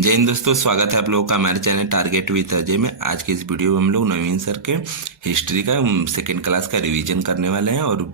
जय हिंद दोस्तों, स्वागत है आप लोगों का हमारे चैनल टारगेट विद अजय में। आज के इस वीडियो में हम लोग नवीन सर के हिस्ट्री का सेकेंड क्लास का रिवीजन करने वाले हैं और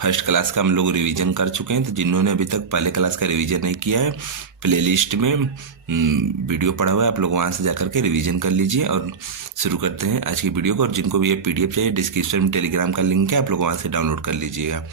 फर्स्ट क्लास का हम लोग रिवीजन कर चुके हैं। तो जिन्होंने अभी तक पहले क्लास का रिवीजन नहीं किया है, प्लेलिस्ट में वीडियो पड़ा हुआ है, आप लोग वहाँ से जाकर के रिवीजन कर लीजिए। और शुरू करते हैं आज की वीडियो को। और जिनको भी ये PDF चाहिए, डिस्क्रिप्शन में टेलीग्राम का लिंक है, आप लोग वहाँ से डाउनलोड कर लीजिएगा।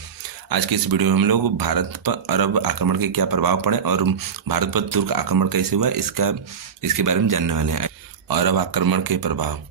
आज के इस वीडियो में हम लोग भारत पर अरब आक्रमण के क्या प्रभाव पड़े और भारत पर तुर्क आक्रमण कैसे हुआ इसके बारे में जानने वाले हैं। अरब आक्रमण के प्रभाव।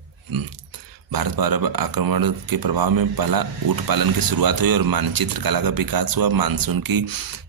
भारत पर अरब आक्रमण के प्रभाव में पहला ऊँट पालन की शुरुआत हुई और मानचित्र कला का विकास हुआ। मानसून की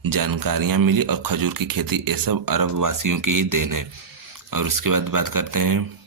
जानकारियाँ मिली और खजूर की खेती, ये सब अरब वासियों की ही देन है। और उसके बाद बात करते हैं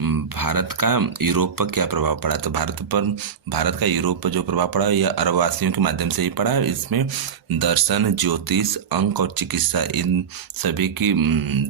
भारत का यूरोप पर क्या प्रभाव पड़ा। तो भारत का यूरोप पर जो प्रभाव पड़ा यह अरब वासियों के माध्यम से ही पड़ा। इसमें दर्शन, ज्योतिष, अंक और चिकित्सा, इन सभी की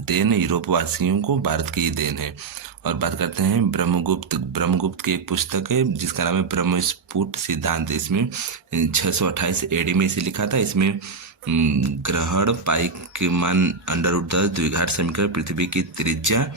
देन यूरोप वासियों को भारत की ही देन है। और बात करते हैं ब्रह्मगुप्त की एक पुस्तक है जिसका नाम है ब्रह्मस्फुट सिद्धांत। इसमें 628 AD में इसे लिखा था। इसमें ग्रहण, पाई के मान, √10 द्विघात समीकरण, पृथ्वी की त्रिज्या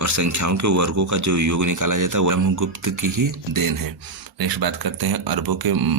और संख्याओं के वर्गों का जो योग निकाला जाता है वो ब्रह्मगुप्त की ही देन है। नेक्स्ट बात करते हैं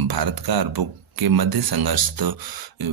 भारत का अरबों के मध्य संघर्ष। तो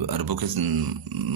अरबों के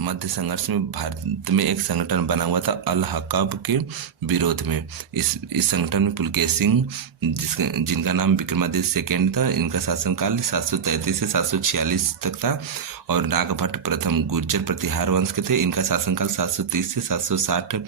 मध्य संघर्ष में भारत में एक संगठन बना हुआ था अल हकब के विरोध में। इस संगठन में पुलकेश सिंह, जिनका नाम विक्रमादित्य सेकेंड था, इनका शासनकाल 733 से 746 तक था। और नागभट्ट प्रथम गुर्जर प्रतिहार वंश के थे, इनका शासनकाल 730 से 760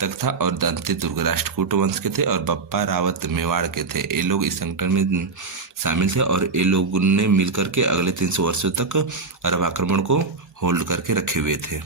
तक था। और दंती दुर्ग राष्ट्रकूट वंश के थे और बप्पा रावत मेवाड़ के थे। ये लोग इस संगठन में शामिल थे और ये लोगों ने मिलकर के अगले 300 वर्षों तक अरब आक्रमण को होल्ड करके रखे हुए थे।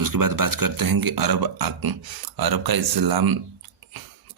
उसके बाद बात करते हैं कि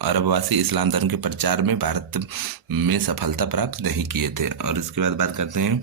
अरबवासी इस्लाम धर्म के प्रचार में भारत में सफलता प्राप्त नहीं किए थे। और इसके बाद बात करते हैं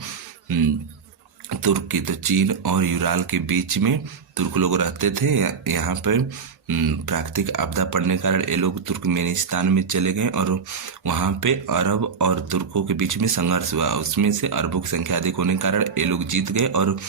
तुर्की। तो चीन और यूराल के बीच में तुर्क लोग रहते थे। यहाँ पर प्राकृतिक आपदा पड़ने के कारण ये लोग तुर्कमेनिस्तान में चले गए और वहाँ पे अरब और तुर्कों के बीच में संघर्ष हुआ। उसमें से अरबों की संख्या अधिक होने के कारण ये लोग जीत गए और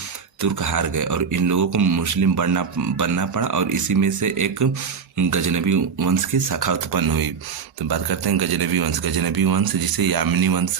तुर्क हार गए और इन लोगों को मुस्लिम बनना पड़ा। और इसी में से एक गजनबी वंश की शाखा उत्पन्न हुई। तो बात करते हैं गजनबी वंश जिसे यामिनी वंश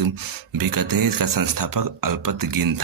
भी कहते हैं। इसका संस्थापक अल्पतगिन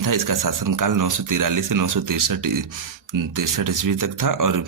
था। इसका शासनकाल 943 से 963 ईस्वी तक था। और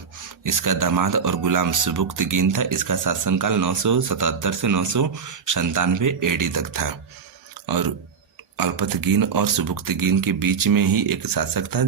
इसका दामाद और गुलाम सुबुक्तगिन था। इसका शासनकाल 977 से 997 AD तक था। और अल्पतगिन और सुबुक्तगिन के बीच में ही एक शासक था,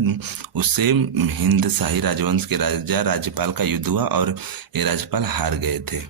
उससे हिंद शाही राजवंश के राज्यपाल का युद्ध हुआ और ये राज्यपाल हार गए थे।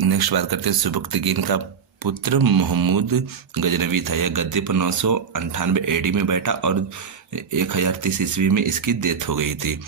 नेक्स्ट बात करते हैं सुबुक्तगिन का पुत्र महमूद गजनवी था। यह गद्दी पर 998 AD में बैठा और 1030 ईस्वी में इसकी डेथ हो गई थी।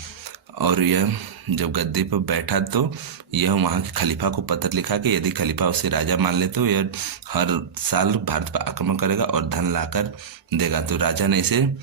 और यह जब गद्दी पर बैठा तो यह वहाँ के खलीफा को पत्र लिखा कि यदि खलीफा उसे राजा मान ले तो यह हर साल भारत पर आक्रमण करेगा और धन लाकर देगा। तो राजा ने इसे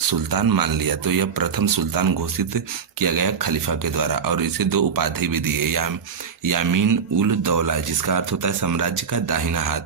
सुल्तान मान लिया। तो यह प्रथम सुल्तान घोषित किया गया खलीफा के द्वारा। और इसे 2 उपाधि भी दी है, यामीन उल दौला, जिसका अर्थ होता है साम्राज्य का दाहिना हाथ,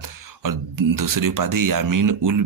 और दूसरी उपाधि यामीन उल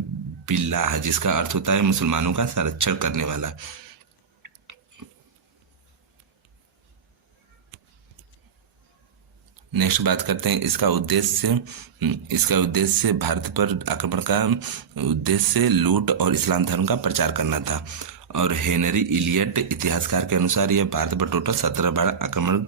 बिल्लाह, जिसका अर्थ होता है मुसलमानों का संरक्षण करने वाला। नेक्स्ट बात करते हैं इसका उद्देश्य भारत पर आक्रमण का उद्देश्य लूट और इस्लाम धर्म का प्रचार करना था। और हेनरी इलियट इतिहासकार के अनुसार यह भारत पर टोटल 17 बार आक्रमण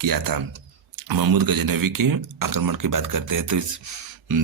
किया था। महमूद गजनवी के आक्रमण की बात करते हैं तो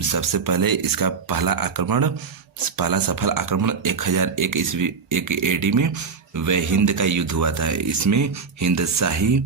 सबसे पहले इसका पहला सफल आक्रमण 1001 AD में वह हिंद का युद्ध हुआ था। इसमें हिंद शाही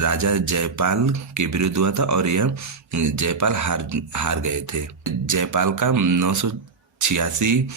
राजा जयपाल के विरुद्ध हुआ था और यह जयपाल हार गए थे। जयपाल का 986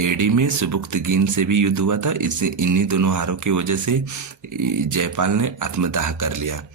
AD में सुबुक्तगिन से भी युद्ध हुआ था। इससे इन्हीं दोनों हारों की वजह से जयपाल ने आत्मदाह कर लिया।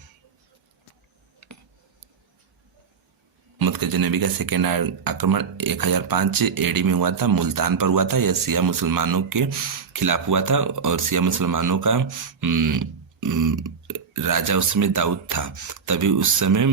महमूद गजनवी का सेकेंड आक्रमण 1005 AD में हुआ था। मुल्तान पर हुआ था। यह शिया मुसलमानों के खिलाफ हुआ था और शिया मुसलमानों का राजा उस समय दाऊद था। तभी उस समय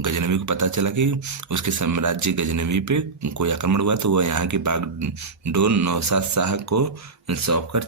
गजनवी को पता चला कि उसके साम्राज्य गजनवी पे कोई आक्रमण हुआ, तो वह यहाँ के बागडोर नौशाद शाह को सौंप कर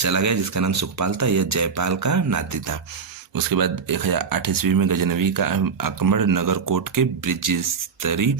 चला गया, जिसका नाम सुखपाल था। यह जयपाल का नाती था। उसके बाद 1008 ईस्वी में गजनवी का आक्रमण नगरकोट के ब्रिजस्तरी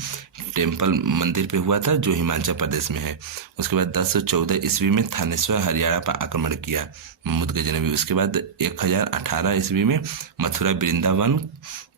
टेम्पल मंदिर पे हुआ था, जो हिमाचल प्रदेश में है। उसके बाद 1014 ईस्वी में थानेश्वर हरियाणा पर आक्रमण किया महमूद गजनवी। उसके बाद 1018 ईस्वी में मथुरा, वृंदावन,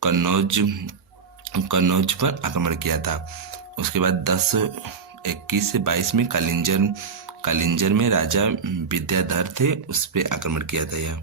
कन्नौज पर आक्रमण किया था। उसके बाद 1021 से 22 में कालिंजर में राजा विद्याधर थे, उस पर आक्रमण किया था यह।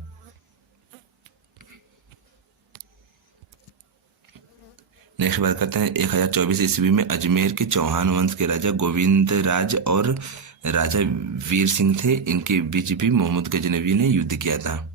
नेक्स्ट बात करते हैं 1024 ईस्वी में अजमेर के चौहान वंश के राजा गोविंद राज और राजा वीर सिंह थे, इनके बीच भी मोहम्मद गजनवी ने युद्ध किया था।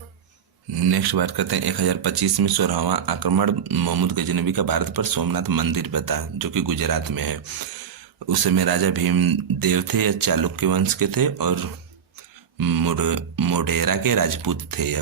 नेक्स्ट बात करते हैं 1025 में 16वां आक्रमण मोहम्मद गजनवी का भारत पर सोमनाथ मंदिर पर था, जो कि गुजरात में है। उस समय राजा भीमदेव थे, या चालुक्य वंश के थे, और मोढेरा के राजपूत थे।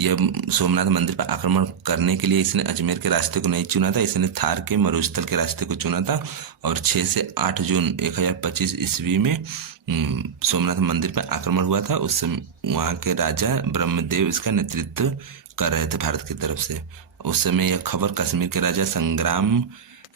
यह सोमनाथ मंदिर पर आक्रमण करने के लिए इसने अजमेर के रास्ते को नहीं चुना था, इसने थार के मरुस्थल के रास्ते को चुना था। और 6 से 8 जून 1025 ईस्वी में सोमनाथ मंदिर पर आक्रमण हुआ था। उस समय वहाँ के राजा ब्रह्मदेव इसका नेतृत्व कर रहे थे भारत की तरफ से। उस समय यह खबर कश्मीर के राजा संग्राम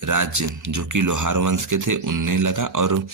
राज, जो कि लोहार वंश के थे, उन्हें लगा, और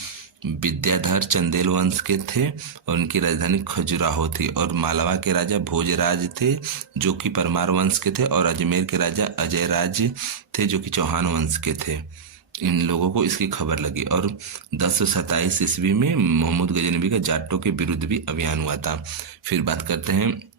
विद्याधर चंदेल वंश के थे और उनकी राजधानी खजुराहो थी। और मालवा के राजा भोजराज थे, जो कि परमार वंश के थे, और अजमेर के राजा अजयराज थे, जो कि चौहान वंश के थे। इन लोगों को इसकी खबर लगी। और 1027 ईस्वी में मोहम्मद गजनवी का जाटों के विरुद्ध भी अभियान हुआ था। फिर बात करते हैं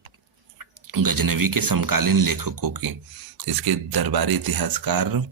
गजनवी के समकालीन लेखकों की। इसके दरबारी इतिहासकार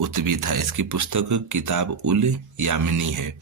उत्बी था। इसकी पुस्तक किताब उल यामिनी है।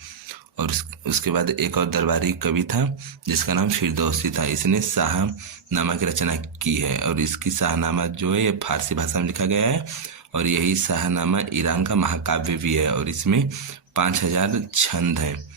और उसके बाद एक और दरबारी कवि था, जिसका नाम फिरदौसी था। इसने शाहनामा की रचना की है, और इसकी शाहनामा जो है ये फारसी भाषा में लिखा गया है, और यही शाहनामा ईरान का महाकाव्य भी है, और इसमें 5000 छंद हैं।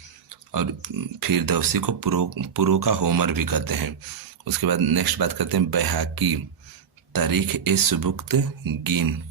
और फिरदौसी को पुरो का होमर भी कहते हैं। उसके बाद नेक्स्ट बात करते हैं बैहाकी तारीख ए सुबुक्त गीन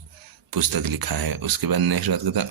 पुस्तक लिखा है। उसके बाद नेक्स्ट बात करते हैं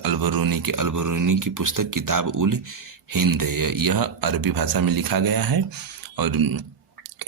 अलबरूनी की पुस्तक किताब उल हिंद है। यह अरबी भाषा में लिखा गया है, और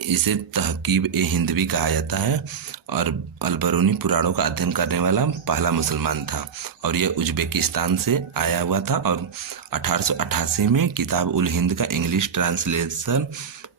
इसे तहकीब ए हिंद भी कहा जाता है। और अलबरूनी पुराणों का अध्ययन करने वाला पहला मुसलमान था, और यह उज्बेकिस्तान से आया हुआ था। और 1888 में किताब उल हिंद का इंग्लिश ट्रांसलेशन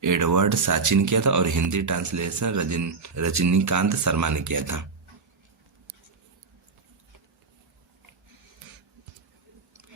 एडवर्ड साची ने किया था, और हिंदी ट्रांसलेशन रजनीकांत शर्मा ने किया था।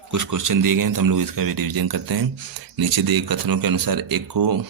कुछ क्वेश्चन दिए गए हैं, तो हम लोग इसका भी रिवीजन करते हैं। नीचे दिए कथनों के अनुसार एक को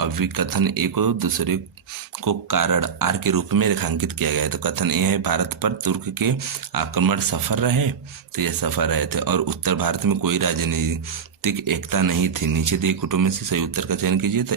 अभिकथन ए को दूसरे को कारण आर के रूप में रेखांकित किया गया है। तो कथन ए है, भारत पर तुर्क के आक्रमण सफल रहे, तो यह सफल रहे थे। और उत्तर भारत में कोई राजनीतिक एकता नहीं थी। नीचे दिए कुटुंब में से सही उत्तर का चयन कीजिए। तो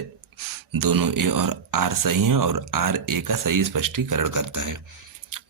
दोनों ए और आर सही हैं, और आर ए का सही स्पष्टीकरण करता है।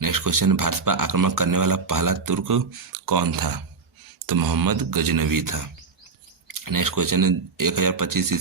नेक्स्ट क्वेश्चन, भारत पर आक्रमण करने वाला पहला तुर्क कौन था? तो मोहम्मद गजनवी था। नेक्स्ट क्वेश्चन है 1025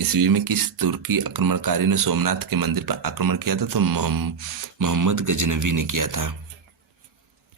ईस्वी में किस तुर्की आक्रमणकारी ने सोमनाथ के मंदिर पर आक्रमण किया था? तो मोहम्मद गजनवी ने किया था।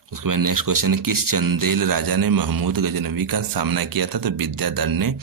उसके बाद नेक्स्ट क्वेश्चन है किस चंदेल राजा ने महमूद गजनवी का सामना किया था? तो विद्याधर ने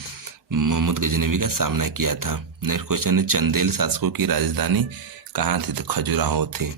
मोहम्मद गजनवी का सामना किया था। नेक्स्ट क्वेश्चन है चंदेल शासकों की राजधानी कहाँ थी? तो खजुराहो थी।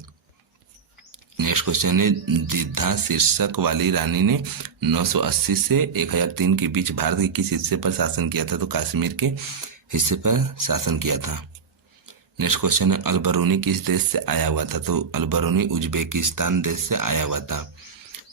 नेक्स्ट क्वेश्चन है दीधा शीर्षक वाली रानी ने 980 से 1003 के बीच भारत के किस हिस्से पर शासन किया था? तो कश्मीर के हिस्से पर शासन किया था। नेक्स्ट क्वेश्चन है अलबरूनी किस देश से आया हुआ था? तो अलबरूनी उज्बेकिस्तान देश से आया हुआ था।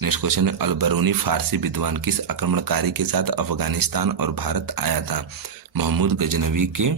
नेक्स्ट क्वेश्चन है अलबरूनी फारसी विद्वान किस आक्रमणकारी के साथ अफगानिस्तान और भारत आया था? मोहम्मद गजनवी के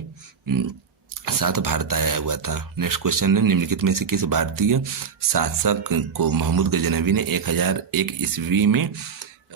साथ भारत आया हुआ था। नेक्स्ट क्वेश्चन है निम्नलिखित में से किस भारतीय शासक को मोहम्मद गजनवी ने 1001 ईस्वी में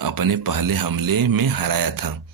अपने पहले हमले में हराया था?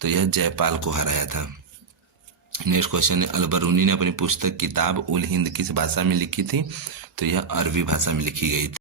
तो यह जयपाल को हराया था। नेक्स्ट क्वेश्चन है अलबरूनी ने अपनी पुस्तक किताब उल हिंद किस भाषा में लिखी थी? तो यह अरबी भाषा में लिखी गई थी।